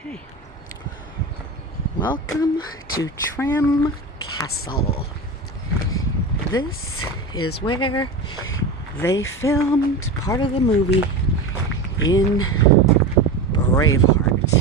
Hey, welcome to Trim Castle. This is where they filmed part of the movie in Braveheart.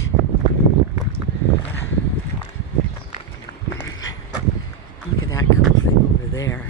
Look at that cool thing over there.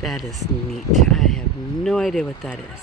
That is neat. I have no idea what that is.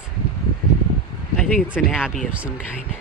I think it's an abbey of some kind.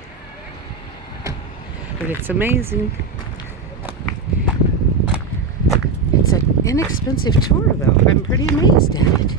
But it's amazing. It's an inexpensive tour, though. I'm pretty amazed at it.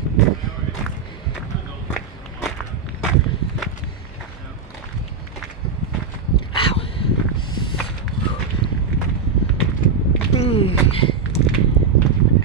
Ow.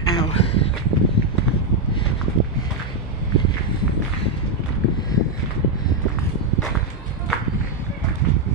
Ow.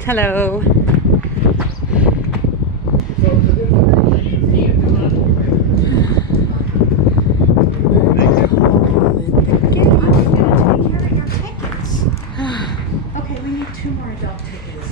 Hello. Okay, we need 2 more adult tickets.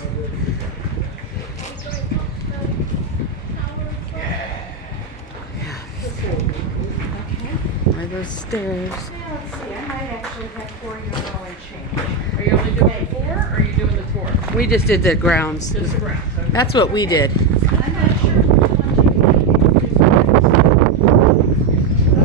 Where are those stairs? Yeah, let's see. I might actually have $4 and change. Are you only doing 4 or are you doing the tour? We just did the grounds. Just the grounds. Okay. That's what we did. I'm not sure which one to do.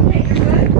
Okay, you're good?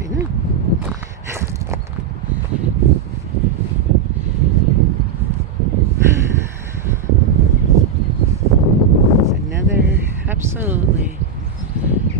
I know. It's another absolutely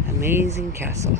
amazing castle.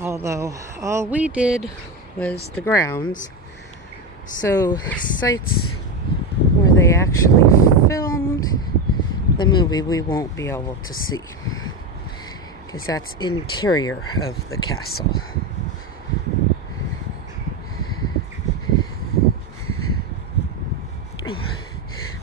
Although all we did was the grounds, so sites where they actually filmed the movie we won't be able to see, because that's interior of the castle.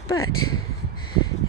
But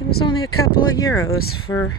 it was only a couple of euros for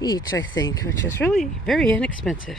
each, I think, which is really very inexpensive.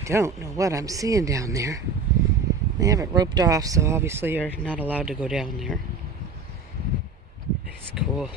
I don't know what I'm seeing down there. They have it roped off, so obviously you're not allowed to go down there. It's cool.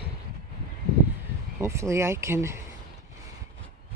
Hopefully I can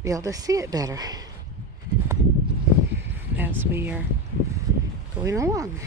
be able to see it better as we are going along.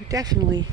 It definitely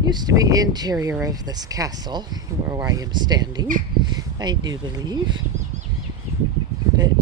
used to be interior of this castle where I am standing, I do believe. But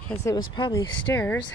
because it was probably stairs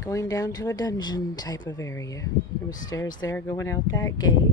going down to a dungeon type of area. There was stairs there going out that gate.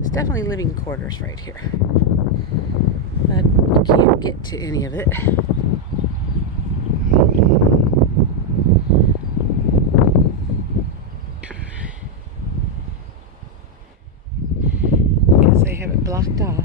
It's definitely living quarters right here. But you can't get to any of it. Because they have it blocked off.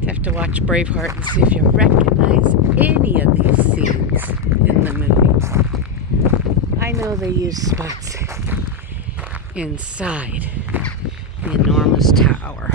You have to watch Braveheart and see if you recognize any of these scenes in the movie. I know they use spots inside the enormous tower.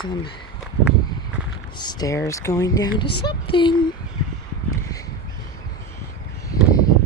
Some stairs going down to something.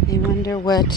I wonder what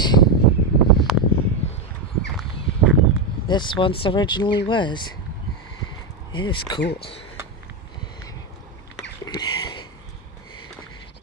this once originally was. It is cool.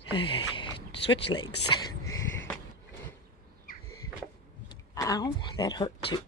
Okay, switch legs. Ow, that hurt too.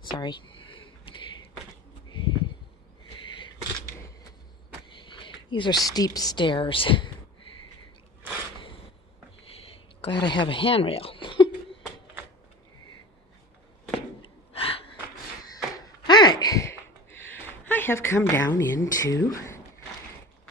Sorry. These are steep stairs. Glad I have a handrail. All right. I have come down into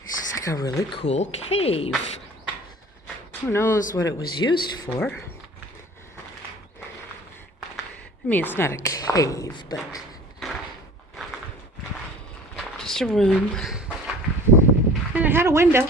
This is like a really cool cave. Who knows what it was used for? I mean, it's not a cave, but just a room. And it had a window.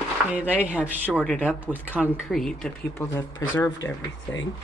Okay, they have shored it up with concrete. The people that have preserved everything,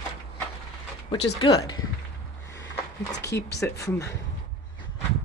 which is good. It keeps it from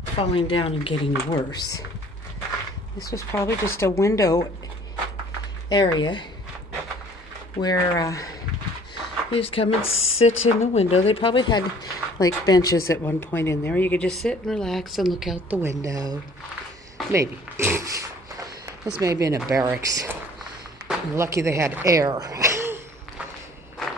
falling down and getting worse. This was probably just a window area where you just come and sit in the window. They probably had like benches at one point in there. You could just sit and relax and look out the window. Maybe. This may have been a barracks. Lucky they had air.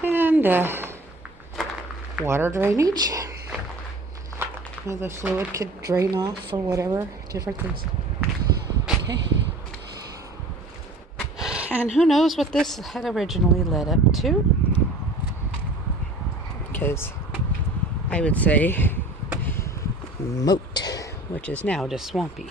And water drainage. Where the fluid could drain off or whatever. Different things. Okay. And who knows what this had originally led up to. Because I would say moat, which is now just swampy.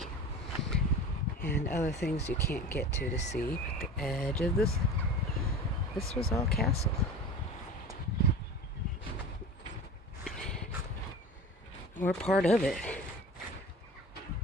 And other things you can't get to see. But the edge of this was all castle. Or part of it.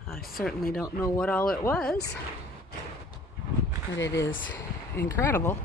I certainly don't know what all it was. But it is incredible.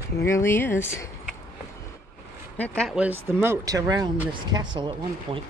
It really is. Bet that was the moat around this castle at one point.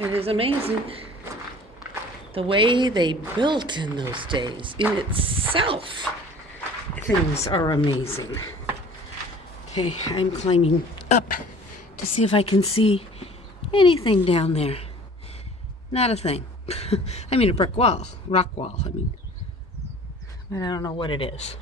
It is amazing the way they built in those days. In itself, things are amazing. Okay, I'm climbing up to see if I can see anything down there. Not a thing. I mean a brick wall, rock wall, I mean. But I don't know what it is.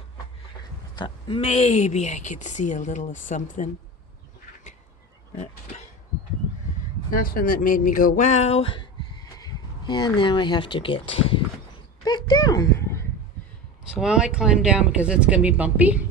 Thought maybe I could see a little of something. But nothing that made me go, wow. And now I have to get back down. So while I climb down, because it's going to be bumpy,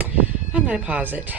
I'm going to pause it.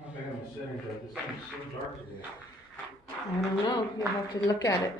I think I'm sitting there. This thing's so dark today. I don't know. You'll have to look at it.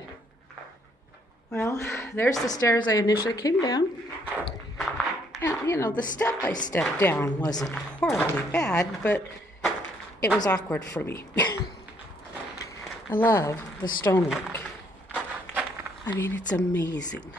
Well, there's the stairs I initially came down. Now, you know, the step I stepped down wasn't horribly bad, but it was awkward for me. I love the stonework. I mean, it's amazing.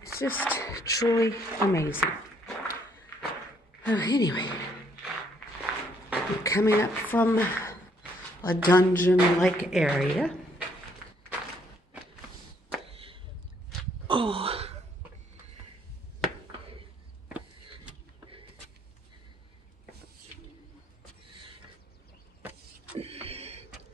It's just truly amazing. Anyway, I'm coming up from a dungeon-like area. Oh.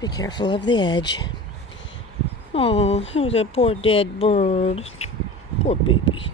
Be careful of the edge. Oh, it was a poor dead bird. Poor baby.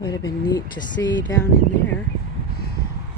Would have been neat to see down in there.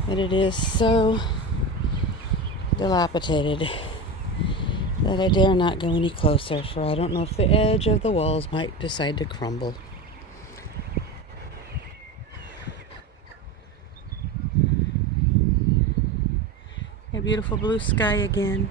But it is so dilapidated that I dare not go any closer, for I don't know if the edge of the walls might decide to crumble. beautiful blue sky again.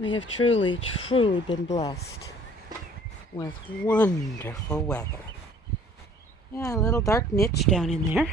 We have truly, truly been blessed with wonderful weather. Yeah, a little dark niche down in there.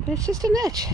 But it's just a niche.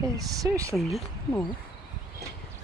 It's seriously nothing more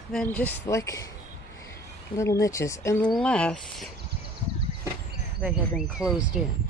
than just like little niches, unless they have been closed in.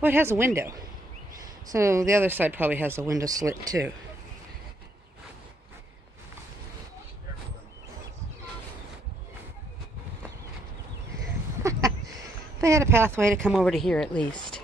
Well, it has a window. So the other side probably has a window slit too. They had a pathway to come over to here at least.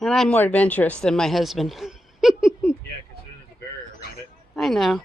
And I'm more adventurous than my husband. Yeah, considering there's a barrier around it. I know.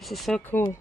This is so cool.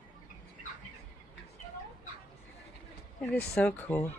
It is so cool.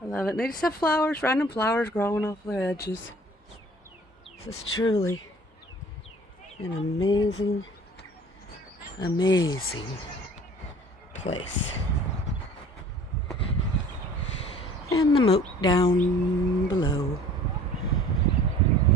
I love it. And they just have flowers, random flowers growing off their edges. This is truly an amazing, amazing place. And the moat down below,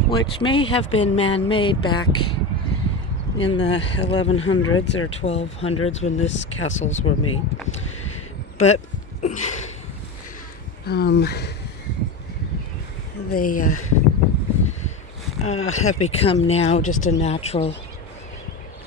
which may have been man-made back in the 1100s or 1200s when these castles were made. But they have become now just a natural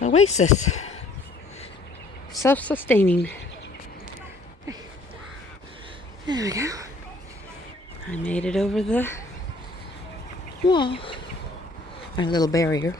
oasis, self-sustaining. There we go. I made it over the wall, our little barrier.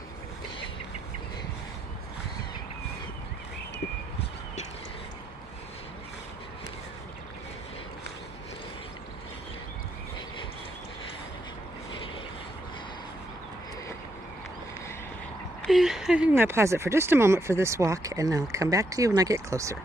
I'm going to pause it for just a moment for this walk, and I'll come back to you when I get closer.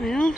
Well,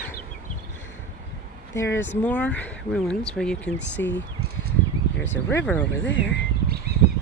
there is more ruins where you can see there's a river over there,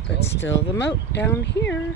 but still the moat down here.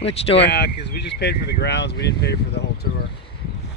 Which door? Yeah, because we just paid for the grounds. We didn't pay for the whole tour.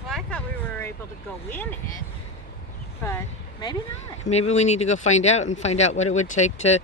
Well, I thought we were able to go in it, but maybe not. Maybe we need to go find out what it would take to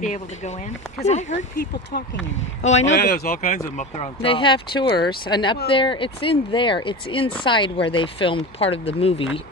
Be able to go in? Because I heard people talking in there. Oh, I know. Oh, yeah, there's all kinds of them up there on top. They have tours, and up there, it's in there. It's inside where they filmed part of the movie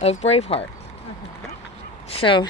of Braveheart. So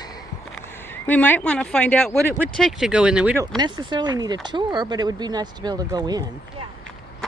we might want to find out what it would take to go in there. We don't necessarily need a tour, but it would be nice to be able to go in. Yeah.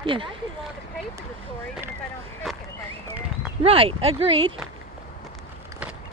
Yeah. I'd be willing to pay for the tour even if I don't take it, if I can go in. Right, agreed.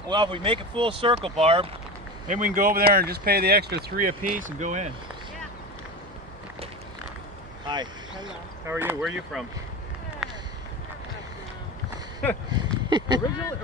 Well, if we make it full circle, Barb, maybe we can go over there and just pay the extra $3 a piece and go in. Yeah. Hi. Hello. How are you? Where are you from?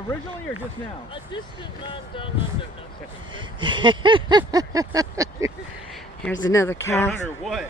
Originally or just now? A distant man down under. Here's another Down cow. under what?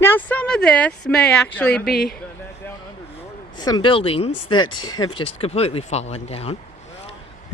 Now, some of this may actually Down be under, down under northern. some buildings that have just completely fallen down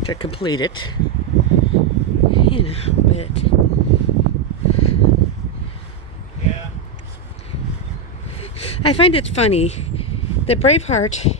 to complete it. You know, but Yeah. I find it funny that Braveheart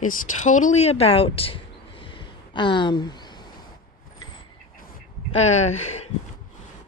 is totally about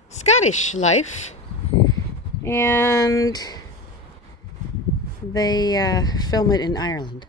Scottish life, and they film it in Ireland.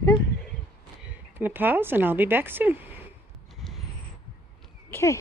Yeah. I'm gonna pause and I'll be back soon. Okay.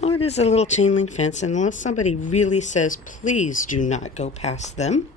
Oh, it is a little chain link fence, and unless somebody really says, please do not go past them,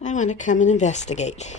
I want to come and investigate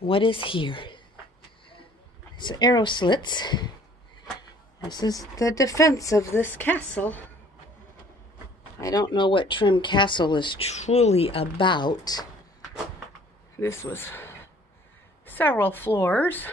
what is here. It's arrow slits. This is the defense of this castle. I don't know what Trim Castle is truly about. This was several floors.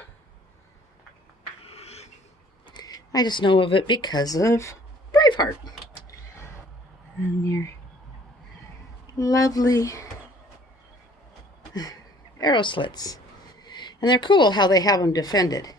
I just know of it because of Braveheart. And your lovely arrow slits. And they're cool how they have them defended,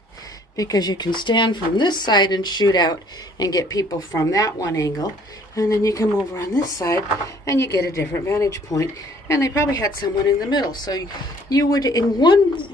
because you can stand from this side and shoot out and get people from that one angle, and then you come over on this side and you get a different vantage point. And they probably had someone in the middle, so you would, in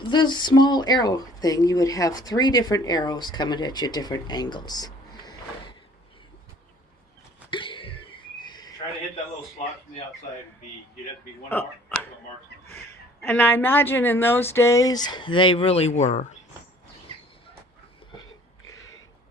this small arrow thing, you would have 3 different arrows coming at you at different angles. Try to hit that little slot from the outside. You'd have to be one marksman. And I imagine in those days, they really were.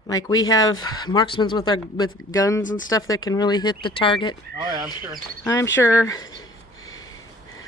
Like we have marksmen with guns and stuff that can really hit the target. Oh yeah, I'm sure. I'm sure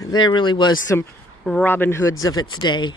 there really was some Robin Hoods of its day.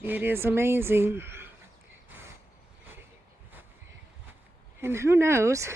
It is amazing. And who knows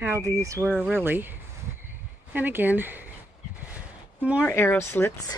how these were really. And again, more arrow slits,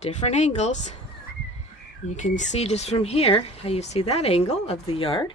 different angles. You can see just from here how you see that angle of the yard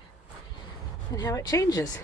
and how it changes.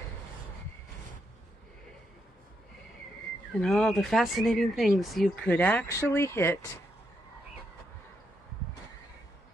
And all the fascinating things you could actually hit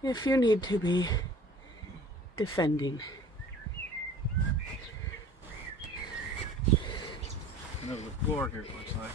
if you need to be defending. There was a floor here, it looks like.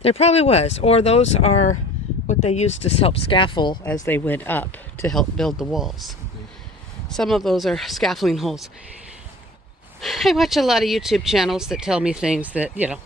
There probably was, or those are what they used to help scaffold as they went up to help build the walls. Some of those are scaffolding holes. I watch a lot of YouTube channels that tell me things that, you know,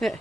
that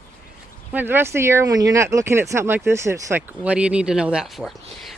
when the rest of the year when you're not looking at something like this, it's like, what do you need to know that for?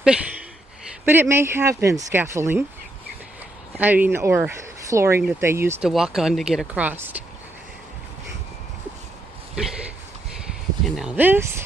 But it may have been scaffolding. I mean, or flooring that they used to walk on to get across. And now this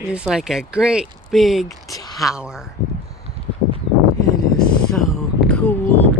is like a great big tower. It is so cool.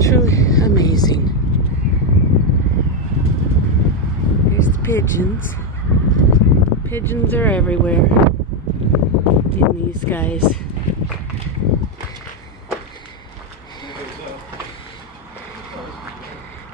Truly amazing. Here's the pigeons. Pigeons are everywhere in these guys.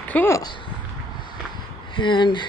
Cool. And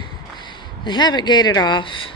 they have it gated off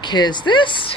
because this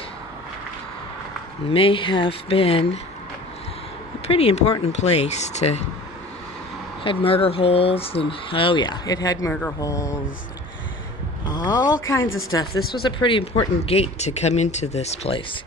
may have been a pretty important place to had murder holes and oh yeah, it had murder holes. All kinds of stuff. This was a pretty important gate to come into this place.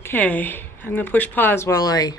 Okay, I'm going to push pause while I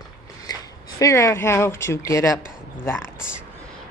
figure out how to get up that.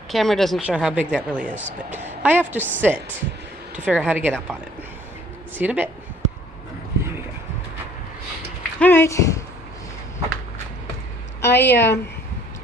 Camera doesn't show how big that really is, but I have to sit to figure out how to get up on it. See you in a bit. There we go. All right. I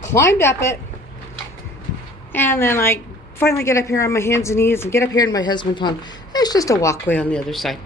climbed up it, and then I finally get up here on my hands and knees and get up here and my husband found there's just a walkway on the other side.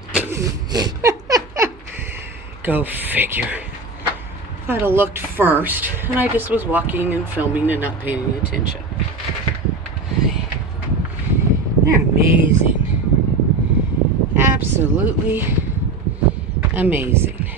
Go figure. If I'd have looked first, and I just was walking and filming and not paying any attention. They're amazing. Absolutely amazing.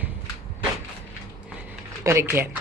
But again,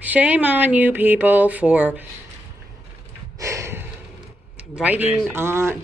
shame on you people for writing on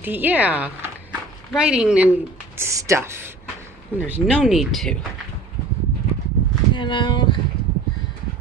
writing and stuff when there's no need to. You know,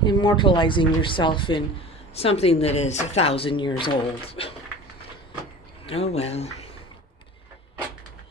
immortalizing yourself in something that is 1,000 years old. Oh well.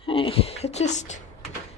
Hey, just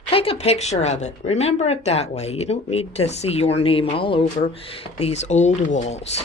take a picture of it. Remember it that way. You don't need to see your name all over these old walls.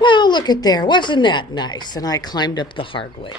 Well, look at there. Wasn't that nice? And I climbed up the hard way.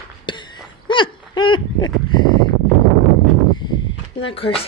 And of course,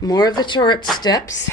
more of the turret steps,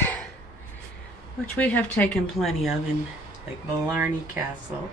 which we have taken plenty of in like Blarney Castle.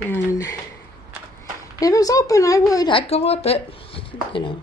And if it was open, I'd go up it, you know.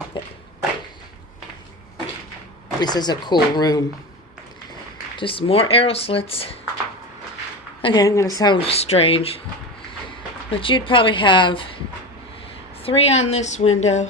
This is a cool room. Just more arrow slits. Okay, I'm gonna sound strange, but you'd probably have 3 on this window,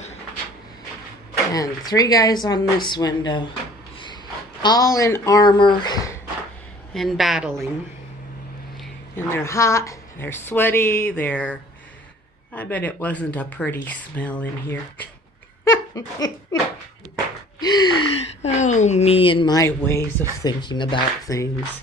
And 3 guys on this window, all in armor and battling. And they're hot, they're sweaty, I bet it wasn't a pretty smell in here. Oh, me and my ways of thinking about things.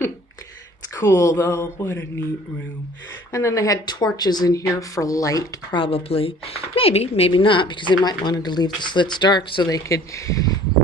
It's cool though, what a neat room. And then they had torches in here for light, probably. Maybe not, because they might wanted to leave the slits dark so they could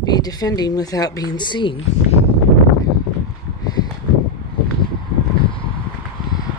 be defending without being seen.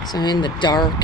So in the dark,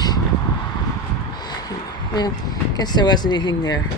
well, I guess there wasn't anything there.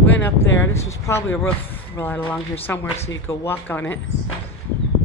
Went up there. This was probably a roof right along here somewhere, so you could walk on it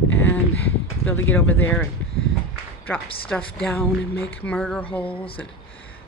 and be able to get over there and drop stuff down and make murder holes. And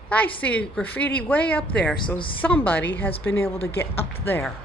I see graffiti way up there, so somebody has been able to get up there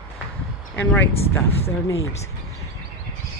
and write stuff, their names.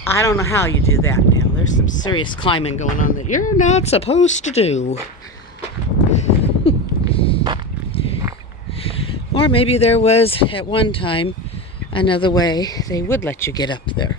I don't know how you do that now. There's some serious climbing going on that you're not supposed to do. Or maybe there was, at one time, another way they would let you get up there.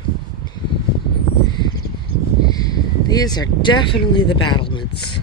These are definitely the battlements.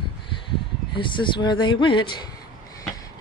This is where they went.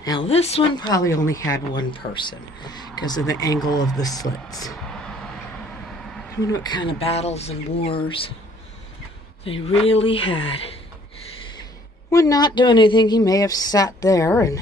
Now this one probably only had one person because of the angle of the slits. I wonder what kind of battles and wars they really had. When not doing anything, he may have sat there and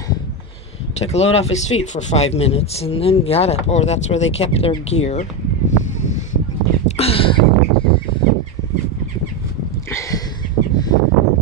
took a load off his feet for 5 minutes and then got up. Or that's where they kept their gear.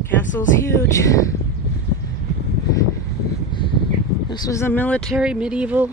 Castle's huge. This was a military medieval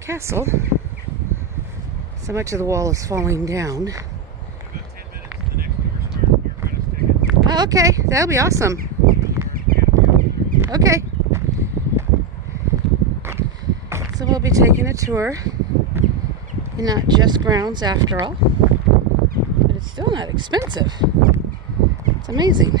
castle. So much of the wall is falling down. Oh, okay, that'll be awesome. Okay. So we'll be taking a tour. And not just grounds after all. But it's still not expensive. It's amazing.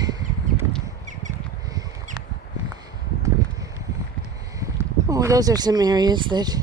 Oh, those are some areas that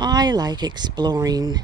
I like exploring.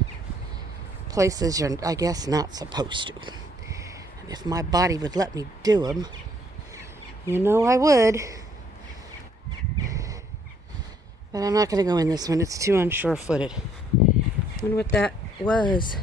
Places you're, I guess, not supposed to. And if my body would let me do them, you know I would. But I'm not going to go in this one. It's too unsure-footed. I wonder what that was.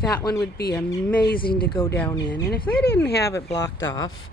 That one would be amazing to go down in. And if they didn't have it blocked off,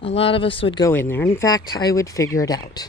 a lot of us would go in there. In fact, I would figure it out.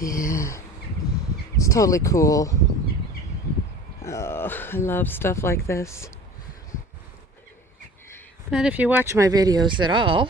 Yeah, it's totally cool. Oh, I love stuff like this. But if you watch my videos at all,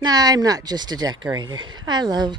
I'm not just a decorator. I love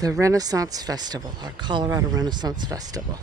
the Renaissance Festival, or Colorado Renaissance Festival.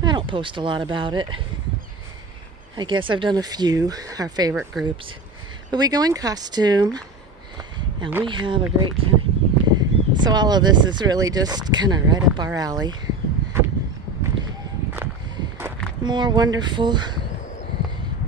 I don't post a lot about it. I guess I've done a few, our favorite groups. But we go in costume, and we have a great time. So all of this is really just kind of right up our alley. More wonderful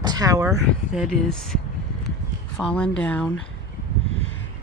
tower that is fallen down.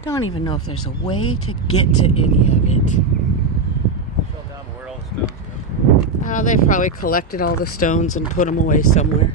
Don't even know if there's a way to get to any of it. Fell down, but where all the stones go? They've probably collected all the stones and put them away somewhere.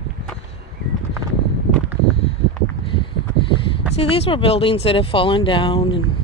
See, these were buildings that have fallen down and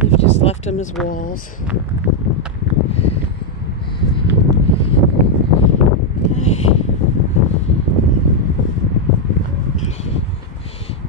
they've just left them as walls.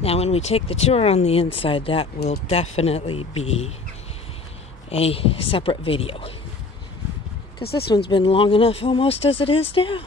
Now when we take the tour on the inside, that will definitely be a separate video. Because this one's been long enough almost as it is now.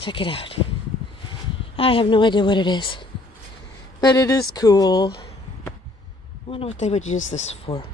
Check it out. I have no idea what it is. But it is cool. I wonder what they would use this for.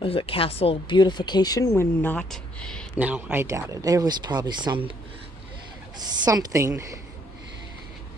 Was it castle beautification when not? No, I doubt it. There was probably something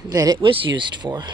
that it was used for.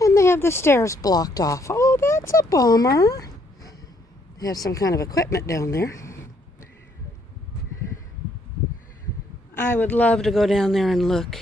And they have the stairs blocked off. Oh, that's a bummer. They have some kind of equipment down there. I would love to go down there and look.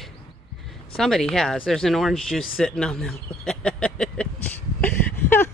Somebody has. There's an orange juice sitting on the ledge.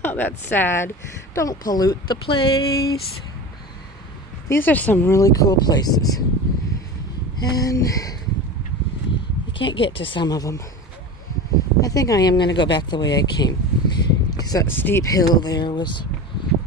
Oh, that's sad. Don't pollute the place. These are some really cool places. And I can't get to some of them. I think I am going to go back the way I came. Because that steep hill there was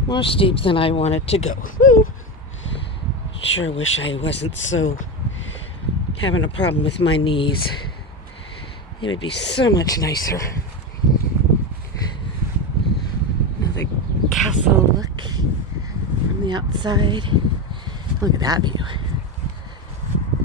more steep than I wanted to go. Woo! Sure wish I wasn't so having a problem with my knees. It would be so much nicer. Another castle look from the outside. Look at that view.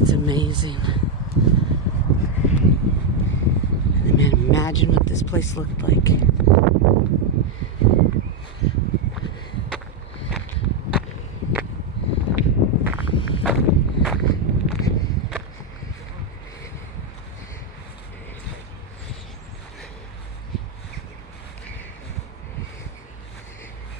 It's amazing. I mean, imagine what this place looked like.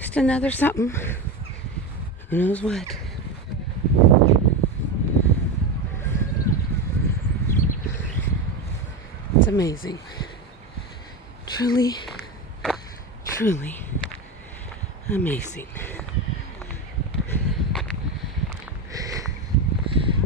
Just another something. Who knows what? It's amazing. Truly, truly amazing.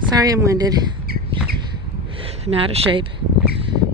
Sorry I'm winded. I'm out of shape.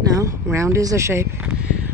No, round is a shape.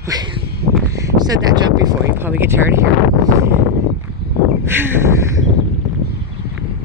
I've said that joke before. You probably get tired of hearing it.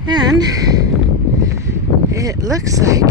And it looks like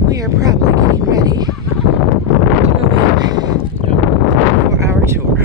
we are probably getting ready to go in for our tour.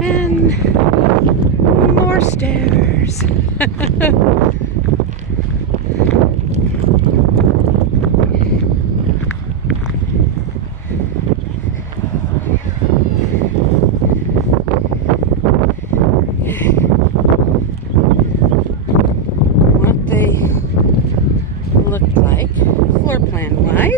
And more stairs.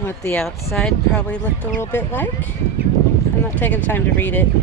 What the outside probably looked a little bit like. I'm not taking time to read it.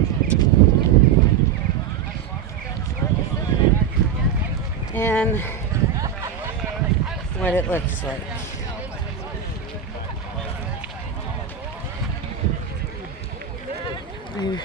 And what it looks like. I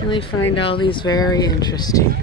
really find all these very interesting.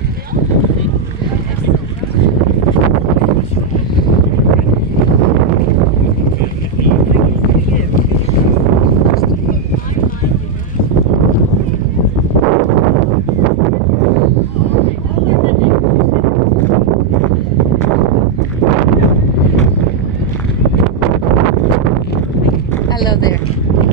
Hello there.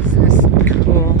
This is cool.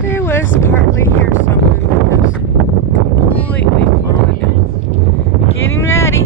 There was partly here something that was completely fallen down. Getting ready.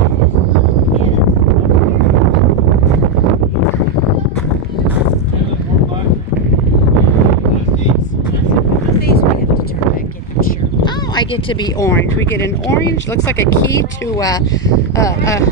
These we have to turn back in, I'm sure. Oh, I get to be orange. We get an orange. Looks like a key to a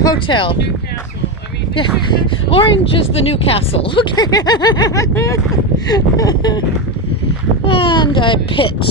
hotel. Yeah. Orange is the new castle. Okay. And a pit.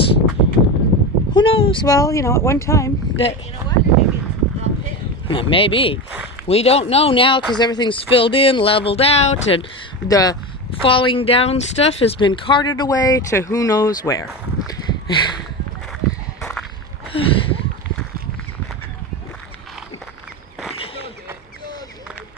Who knows? Well, you know, at one time. You know what? Maybe it's a pit. Maybe. We don't know now because everything's filled in, leveled out, and the falling down stuff has been carted away to who knows where.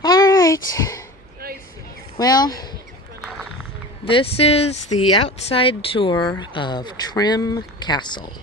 All right. Well, this is the outside tour of Trim Castle.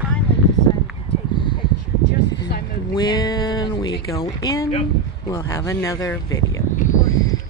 Finally decided to take a picture just as I moved. When we go in, we'll have another video.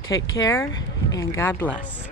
Take care and God bless.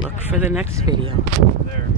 Look for the next video. There.